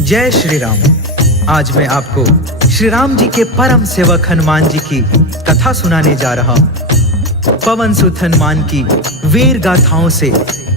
जय श्री राम। आज मैं आपको श्री राम जी के परम सेवक हनुमान जी की कथा सुनाने जा रहा हूँ। पवन सुत हनुमान की वीर गाथाओं से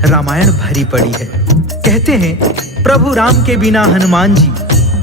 रामायण भरी पड़ी है। कहते हैं प्रभु राम के बिना हनुमान जी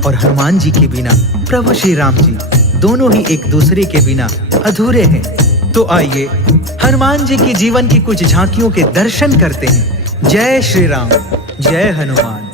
और हनुमान जी के बिना प्रभु श्री राम जी दोनों ही एक दूसरे के बिना अधूरे हैं। तो आइए हनुमान जी की जीवन की कुछ झांकियों के दर्शन करते हैं। जय श्री राम, जय हनुमान।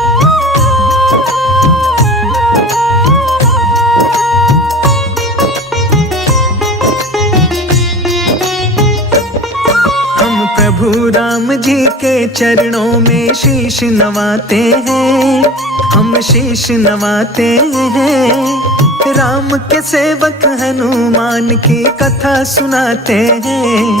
प्रभु राम जी के चरणों में शीश नवाते हैं, हम शीश नवाते हैं। राम के सेवक हनुमान की कथा सुनाते हैं,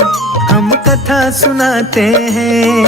हम कथा सुनाते हैं।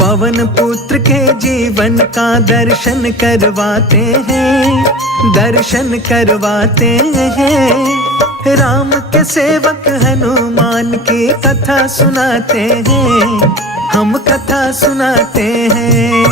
पवन पुत्र के जीवन का दर्शन करवाते हैं, दर्शन करवाते हैं। राम के सेवक हनुमान की कथा सुनाते हैं, हम कथा सुनाते हैं।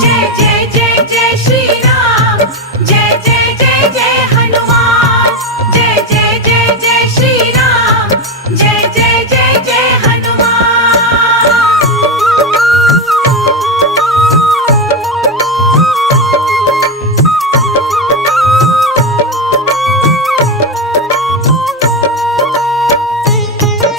जय जय जय जय श्री राम, जय जय जय जय हनुमान। जय जय जय जय श्री राम, जय जय जय जय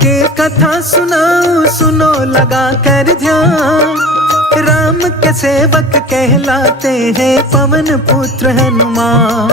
के कथा सुनाओ, सुनो लगा कर ध्यान। राम के सेवक कहलाते हैं पवन पुत्र हनुमान।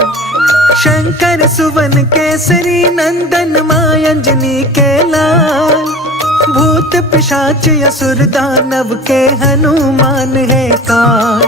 शंकर सुवन केसरी नंदन मां अंजनी के लाल। भूत पिशाच असुर दानव के हनुमान है काल।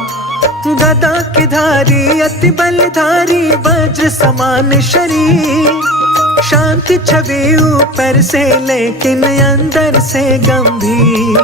गदा की धारी अति बलधारी वज्र समान शरीर। शांति छवि ऊपर से लेकिन अंदर से गंभीर।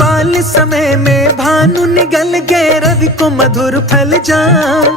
बाल समय में भानु निगल गए रवि को मधुर फल जान।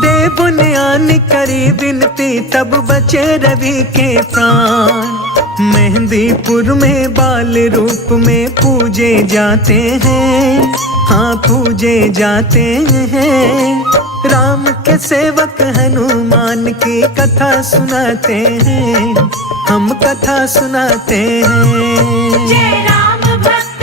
देव ने आने करी विनती तब बचे रवि के प्राण। मेहंदीपुर में बाल रूप में पूजे जाते हैं, हाँ पूजे जाते हैं। राम के सेवक हनुमान की कथा सुनाते हैं, हम कथा सुनाते हैं। जय राम भक्त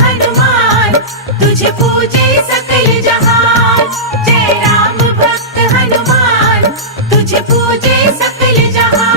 हनुमान, तुझे पूजे सकल जहान। जय राम भक्त हनुमान, तुझे पूजे सकल जहान।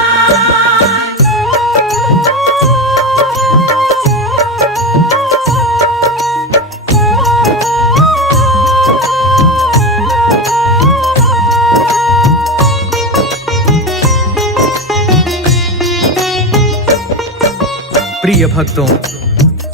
प्रिय भक्तों,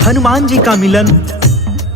हनुमान जी का मिलन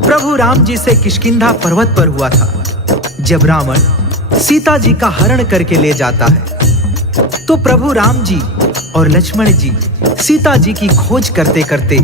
प्रभु राम जी से किष्किंधा पर्वत पर हुआ था। जब रावण सीता जी का हरण करके ले जाता है तो प्रभु राम जी और लक्ष्मण जी सीता जी की खोज करते करते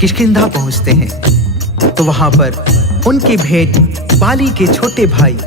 किष्किंधा पहुंचते हैं। तो वहां पर उनकी भेंट बाली के छोटे भाई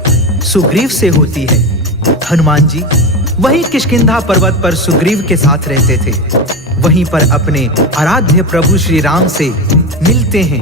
सुग्रीव से होती है। हनुमान जी वही किष्किंधा पर्वत पर सुग्रीव के साथ रहते थे। वहीं पर अपने आराध्य प्रभु श्री राम से मिलते हैं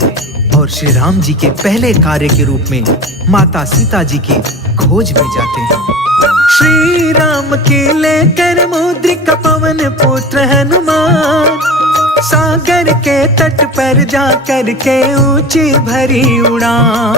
और श्री राम जी के पहले कार्य के रूप में माता सीता जी की खोज में जाते हैं। श्री राम की लेकर मुद्रिका पवन पुत्र हनुमान। सागर के तट पर जाकर के ऊंची भरी उड़ान।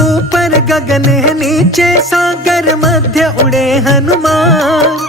ऊपर गगन है नीचे सागर मध्य उड़े हनुमान।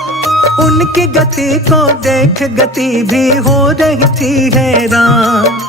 उनकी गति को देख गति भी हो रही थी हैरान।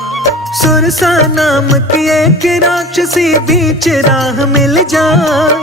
सुरसा नाम की एक राक्षसी बीच राह मिल जाए।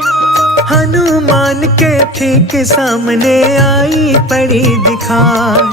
हनुमान के ठीक सामने आई पड़ी दिखाई।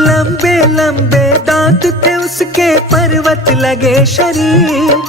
लंबे लंबे दांत थे उसके पर्वत लगे शरीर।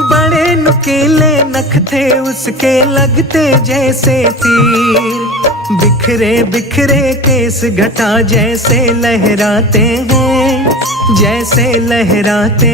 बड़े नुकीले नख थे उसके लगते जैसे तीर। बिखरे बिखरे केस घटा जैसे लहराते हैं, जैसे लहराते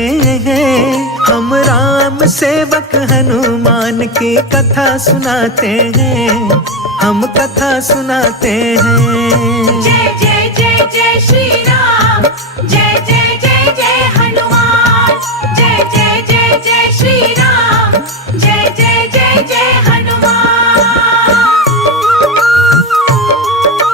हैं। हम राम सेवक हनुमान की कथा सुनाते हैं, हम कथा सुनाते हैं। जय जय जय जय श्री राम, जय जय जय जय हनुमान, जय जय जय जय श्री राम, जय जय जय जय हनुमान।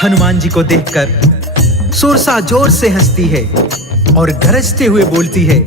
हनुमान जी को देखकर सुरसा जोर से हंसती है और गरजते हुए बोलती है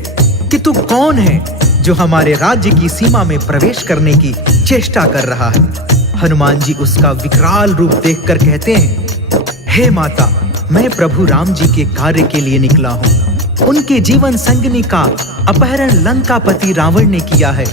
कि तू कौन है जो हमारे राज्य की सीमा में प्रवेश करने की चेष्टा कर रहा है। हनुमान जी उसका विकराल रूप देखकर कहते हैं, हे माता, मैं प्रभु राम जी के कार्य के लिए निकला हूँ। उनके जीवन संगिनी का अपहरण लंकापति रावण ने किया है।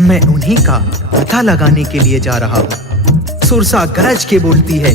मैं उन्हीं का पता लगाने के लिए जा रहा हूँ। सुरसा गरज के बोलती है,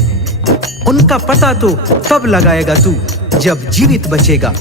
उनका पता तो तब लगाएगा तू जब जीवित बचेगा।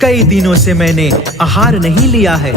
कई दिनों से मैंने आहार नहीं लिया है,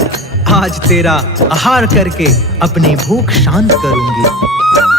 आज तेरा आहार करके अपनी भूख शांत करूंगी।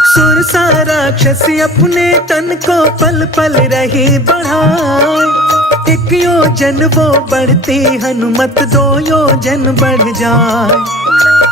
सुरसा राक्षसी अपने तन को पल पल रही बढ़ाए, एक योजन वो बढ़ती हनुमत 2 योजन बढ़ जाए।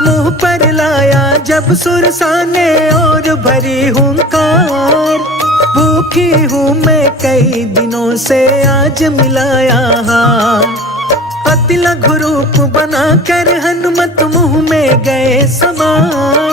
मुंह पर लाया जब सुरसा ने और भरी हुंकार, भूखी हूँ मैं कई दिनों से आज मिलाया हार। अति लघु रूप बनाकर हनुमत मुंह में गए समाए,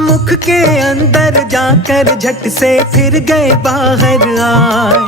मुख के अंदर जाकर झट से फिर गए बाहर आए।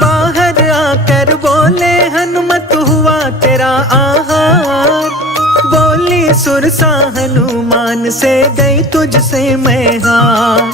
बाहर आकर बोले हनुमत हुआ तेरा आहार, बोली सुरसा हनुमान से गई तुझसे मैं हार।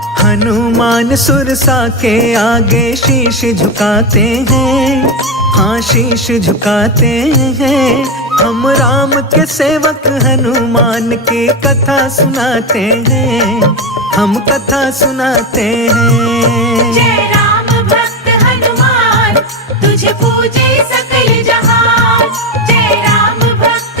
हनुमान सुरसा के आगे शीश झुकाते हैं, हाँ शीश झुकाते हैं। हम राम के सेवक हनुमान की कथा सुनाते हैं, हम कथा सुनाते हैं। जय राम भक्त हनुमान, तुझे पूजे सकल जहान। जय राम भक्त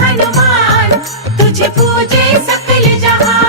हनुमान, तुझे पूजे सकल जहान।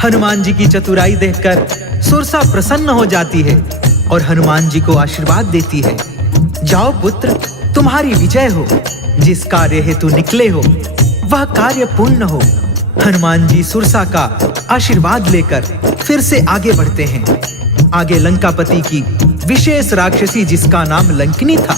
हनुमान जी की चतुराई देखकर सुरसा प्रसन्न हो जाती है और हनुमान जी को आशीर्वाद देती है। जाओ पुत्र, तुम्हारी विजय हो। जिस कार्य हेतु निकले हो वह कार्य पूर्ण हो। हनुमान जी सुरसा का आशीर्वाद लेकर फिर से आगे बढ़ते हैं। आगे लंकापति की विशेष राक्षसी जिसका नाम लंकिनी था,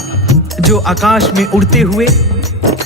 जो आकाश में उड़ते हुए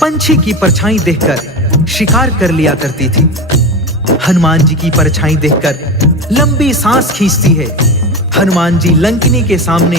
पंछी की परछाई देखकर शिकार कर लिया करती थी। हनुमान जी की परछाई देखकर लंबी सांस खींचती है। हनुमान जी लंकिनी के सामने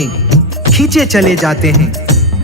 खींचे चले जाते हैं।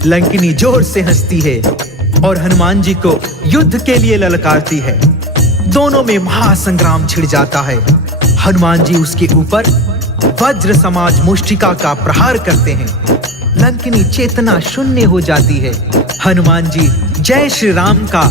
लंकिनी जोर से हंसती है और हनुमान जी को युद्ध के लिए ललकारती है। दोनों में महासंग्राम छिड़ जाता है। हनुमान जी उसके ऊपर वज्र समाज मुष्टिका का प्रहार करते हैं। लंकिनी चेतना शून्य हो जाती है। हनुमान जी जय श्री राम का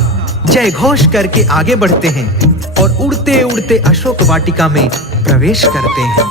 जय घोष करके आगे बढ़ते हैं और उड़ते उड़ते अशोक वाटिका में प्रवेश करते हैं।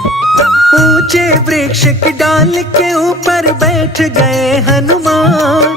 ऊंचे वृक्ष की डाल के ऊपर बैठ गए हनुमान,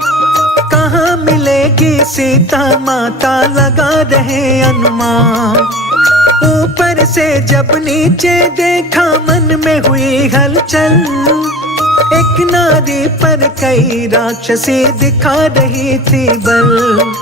कहाँ मिलेगी सीता माता लगा रहे अनुमान। ऊपर से जब नीचे देखा मन में हुई हलचल, एक नारी पर कई राक्षसी दिखा रही थी बल।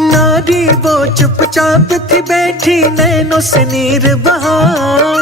नारी वो चुपचाप थी बैठी नैनों से नीर बहाए,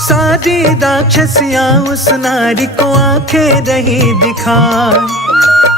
सारी राक्षसियां उस नारी को आंखें रही दिखाए।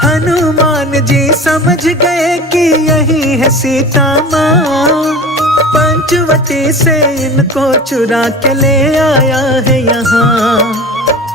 हनुमान जी समझ गए कि यही है सीता माँ, पंचवटी से इनको चुरा के ले आया है यहाँ।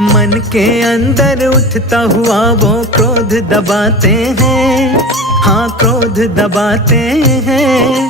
मन के अंदर उठता हुआ वो क्रोध दबाते हैं, हाँ क्रोध दबाते हैं।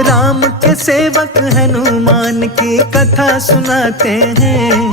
राम के सेवक हनुमान की कथा सुनाते हैं,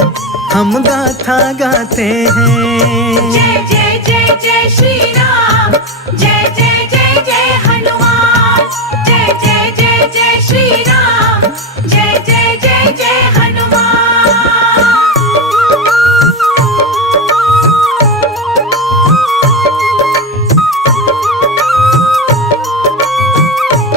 हम गाथा गाते हैं। जय जय जय जय श्री राम, जय जय जय जय जय हनुमान, जय जय जय जय श्री राम, जय जय जय जय हनुमान।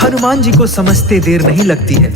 हनुमान जी को समझते देर नहीं लगती है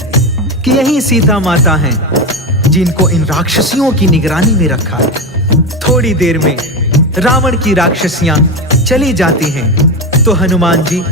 कि यही सीता माता हैं जिनको इन राक्षसियों की निगरानी में रखा है। थोड़ी देर में रावण की राक्षसियां चली जाती हैं तो हनुमान जी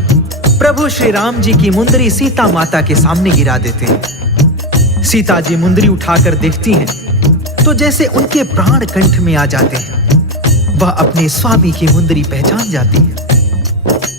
प्रभु श्री राम जी की मुंदरी सीता माता के सामने गिरा देते हैं। सीता जी मुंदरी उठाकर देखती हैं तो जैसे उनके प्राण कंठ में आ जाते हैं। वह अपने स्वामी की मुंदरी पहचान जाती है।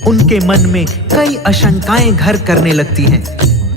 उनके मन में कई आशंकाएं घर करने लगती हैं।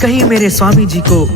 कहीं मेरे स्वामी जी को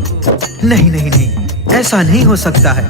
नहीं नहीं नहीं, ऐसा नहीं हो सकता है।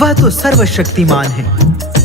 वह तो सर्वशक्तिमान है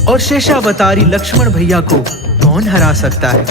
और शेषावतारी लक्ष्मण भैया को कौन हरा सकता है।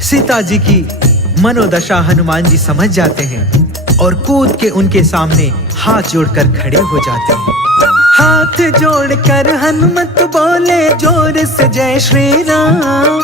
सीता जी की मनोदशा हनुमान जी समझ जाते हैं और कूद के उनके सामने हाथ जोड़कर खड़े हो जाते हैं। हाथ जोड़कर हनुमत बोले जोर से जय श्री राम,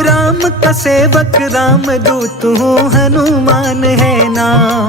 राम का सेवक राम दूत हूँ हनुमान है नाम।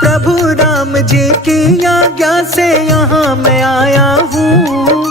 प्रभु राम जी की आज्ञा से यहाँ मैं आया हूँ,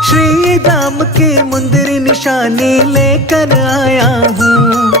श्री राम की मुंदरी निशानी लेकर आया हूँ।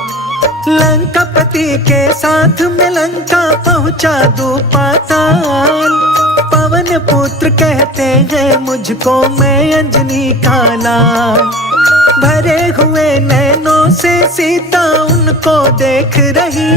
लंकापति के साथ में लंका पहुँचा दूं पाताल, पवन पुत्र कहते हैं मुझको मैं अंजनी का लाल। भरे हुए नैनों से सीता उनको देख रही,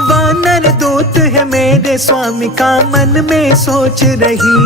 वानर दूत है मेरे स्वामी का मन में सोच रही।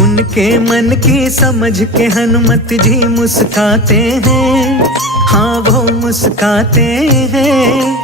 उनके मन की समझ के हनुमत जी मुस्काते हैं, हाँ वो मुस्काते हैं।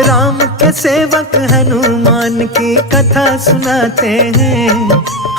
राम के सेवक हनुमान की कथा सुनाते हैं,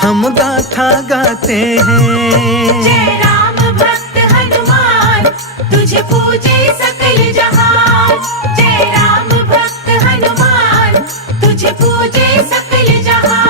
हम गाथा गाते हैं। जय राम भक्त हनुमान, तुझे पूजे सकल जहान। जय राम भक्त हनुमान, तुझे पूजे सकल जहान।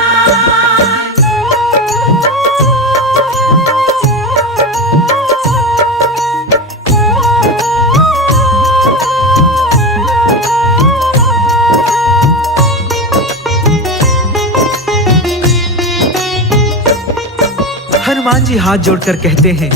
हनुमान जी हाथ जोड़कर कहते हैं,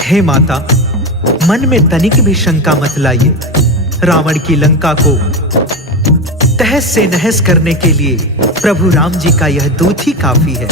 हे माता, मन में तनिक भी शंका मत लाइए। रावण की लंका को तहस से नहस करने के लिए प्रभु राम जी का यह दूत ही काफी है।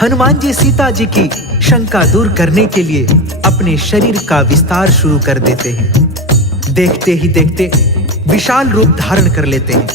हनुमान जी सीता जी की शंका दूर करने के लिए अपने शरीर का विस्तार शुरू कर देते हैं। देखते ही देखते विशाल रूप धारण कर लेते हैं।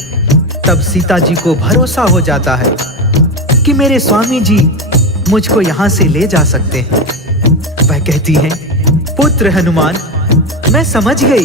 तब सीता जी को भरोसा हो जाता है कि मेरे स्वामी जी मुझको यहाँ से ले जा सकते हैं। वह कहती हैं, पुत्र हनुमान, मैं समझ गई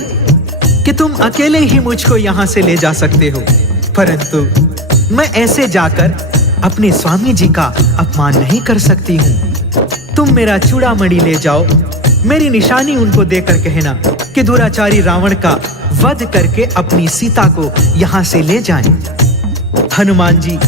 कि तुम अकेले ही मुझको यहाँ से ले जा सकते हो, परंतु मैं ऐसे जाकर अपने स्वामी जी का अपमान नहीं कर सकती हूँ। तुम मेरा चूड़ामणि ले जाओ, मेरी निशानी उनको देकर कहना कि दुराचारी रावण का वध करके अपनी सीता को यहाँ से ले जाएं। हनुमान जी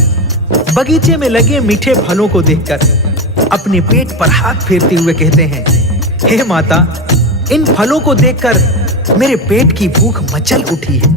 बगीचे में लगे मीठे फलों को देखकर अपने पेट पर हाथ फेरते हुए कहते हैं, हे माता, इन फलों को देखकर मेरे पेट की भूख मचल उठी है।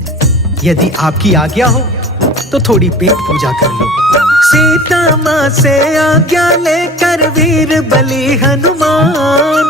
यदि आपकी आज्ञा हो तो थोड़ी पेट पूजा कर लो। सीता माँ से आज्ञा लेकर वीर बलि हनुमान,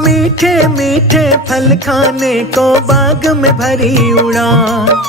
मीठे मीठे फल खाने को बाग में भरी उड़ान।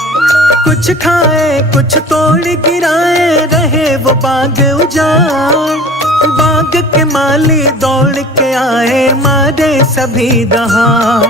कुछ खाए कुछ तोड़ गिराए, रहे वो बाग उजाड़। बाग के माली दौड़ के आए, मारे सभी दहाड़।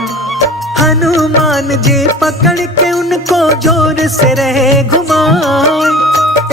हनुमान जी पकड़ के उनको जोर से रहे घुमाए,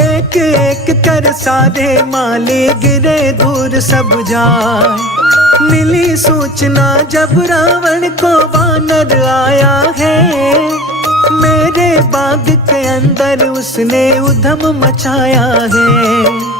एक एक कर सारे माली गिरे दूर सब जाए। मिली सूचना जब रावण को वानर आया है, मेरे बाग के अंदर उसने उधम मचाया है।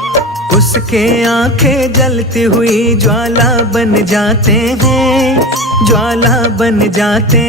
उसके आंखें जलती हुई ज्वाला बन जाते हैं, ज्वाला बन जाते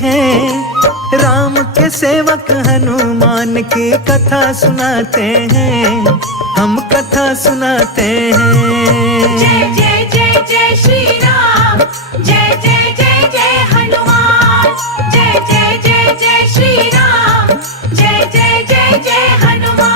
हैं। राम के सेवक हनुमान की कथा सुनाते हैं, हम कथा सुनाते हैं। जय जय जय जय श्री राम, जय जय जय जय हनुमान, जय जय जय जय श्री राम, जय जय जय जय हनुमान।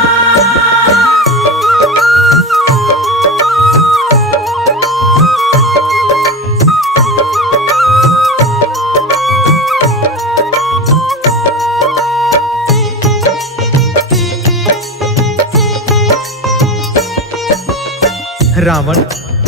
रावण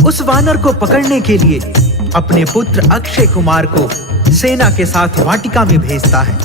उस वानर को पकड़ने के लिए अपने पुत्र अक्षय कुमार को सेना के साथ वाटिका में भेजता है,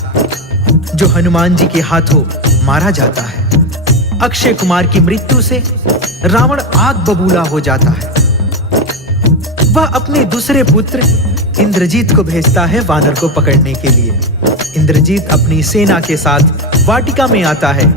जो हनुमान जी के हाथों मारा जाता है। अक्षय कुमार की मृत्यु से रावण आग बबूला हो जाता है। वह अपने दूसरे पुत्र इंद्रजीत को भेजता है वानर को पकड़ने के लिए। इंद्रजीत अपनी सेना के साथ वाटिका में आता है।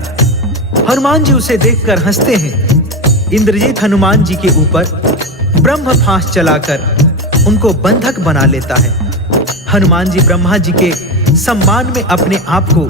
हनुमान जी उसे देखकर हंसते हैं। इंद्रजीत हनुमान जी के ऊपर ब्रह्म फांस चलाकर उनको बंधक बना लेता है। हनुमान जी ब्रह्मा जी के सम्मान में अपने आप को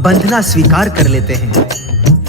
बंधना स्वीकार कर लेते हैं।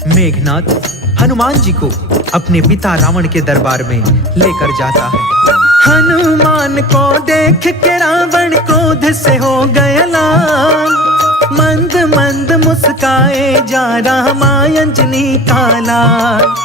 मेघनाथ हनुमान जी को अपने पिता रावण के दरबार में लेकर जाता है। हनुमान को देख के रावण क्रोध से हो गया लाल, मंद मंद मुस्काए जा रामा अंजनी का लाल।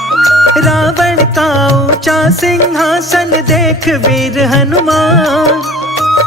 रावण का ऊंचा सिंहासन देख वीर हनुमान,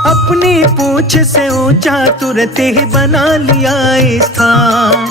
अपनी पूंछ से ऊंचा तुरंत ही बना लिया स्थान।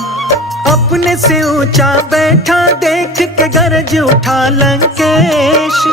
अपने से ऊंचा बैठा देख के गरज उठा लंकेश,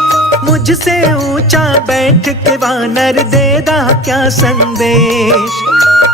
मुझसे ऊंचा बैठ के वानर दे दा क्या संदेश।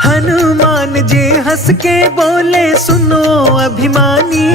हनुमान जी हंस के बोले सुनो अभिमानी,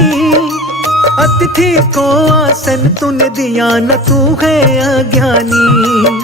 अतिथि को आसन तूने दिया न तू है अज्ञानी।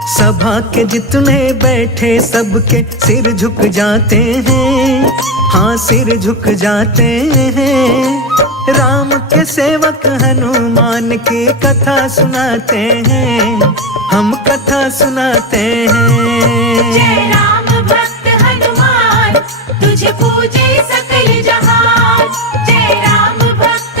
सभा के जितने बैठे सबके सिर झुक जाते हैं, हाँ सिर झुक जाते हैं। राम के सेवक हनुमान की कथा सुनाते हैं, हम कथा सुनाते हैं। जय राम भक्त हनुमान, तुझे पूजे सकल जहान। जय राम भक्त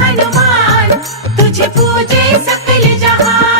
हनुमान, तुझे पूजे सकल जहान।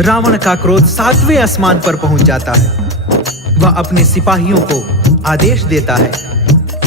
रावण का क्रोध 7वें आसमान पर पहुंच जाता है। वह अपने सिपाहियों को आदेश देता है,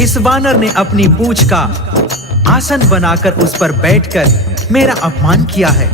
इस वानर ने अपनी पूंछ का आसन बनाकर उस पर बैठकर मेरा अपमान किया है।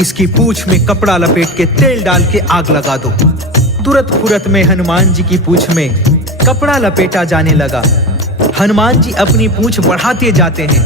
इसकी पूंछ में कपड़ा लपेट के तेल डाल के आग लगा दो। तुरंत फुरत में हनुमान जी की पूंछ में कपड़ा लपेटा जाने लगा। हनुमान जी अपनी पूंछ बढ़ाते जाते हैं।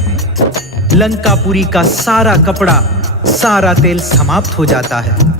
लंकापुरी का सारा कपड़ा, सारा तेल समाप्त हो जाता है।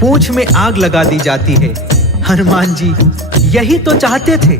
पूंछ में आग लगा दी जाती है। हनुमान जी यही तो चाहते थे।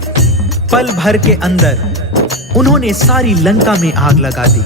पल भर के अंदर उन्होंने सारी लंका में आग लगा दी।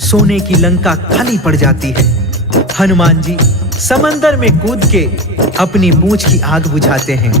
सोने की लंका खाली पड़ जाती है। हनुमान जी समंदर में कूद के अपनी पूंछ की आग बुझाते हैं।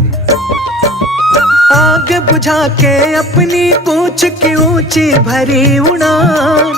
आग बुझा के अपनी पूंछ की ऊंची भरी उड़ान,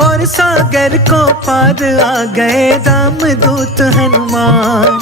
और सागर को पार आ गए रामदूत हनुमान।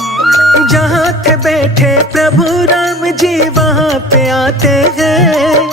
जहाँ थे बैठे प्रभु राम जी वहाँ पे आते हैं।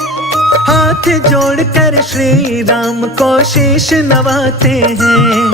हाथ जोड़कर श्री राम को शीश नवाते हैं।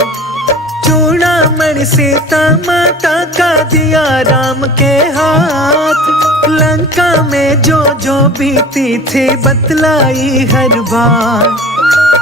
चूड़ामणि सीता माता का दिया राम के हाथ। लंका में जो जो बीती थी बतलाई हर बार।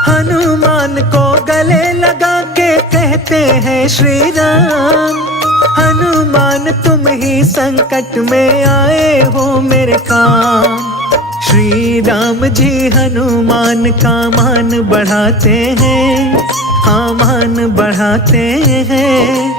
हनुमान को गले लगा के कहते हैं श्री राम, हनुमान तुम ही संकट में आए हो मेरे काम। श्री राम जी हनुमान का मान बढ़ाते हैं, हाँ मान बढ़ाते हैं।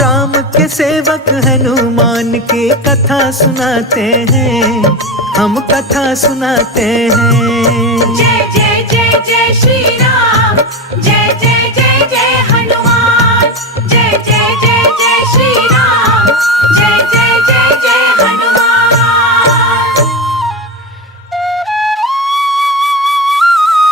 राम के सेवक हनुमान की कथा सुनाते हैं, हम कथा सुनाते हैं। जय जय जय जय श्री राम,